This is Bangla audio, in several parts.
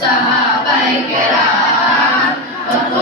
সাহাবায়ে কেরাম কত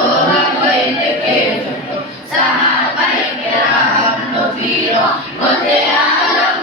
হয়ে দেখে যত সাহাবায়ে কেরাম নবীর রহমতে আলম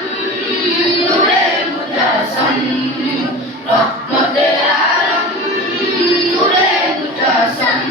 নূরে মুজাসসাম রহমতে আলম নূরে মুজাসসাম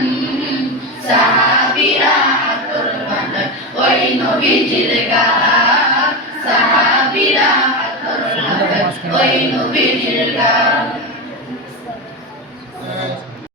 সাহাবীরা আতর বানায় ওই নবীজির গান সাহাবীরা আতর বানায় ওই নবীজির গান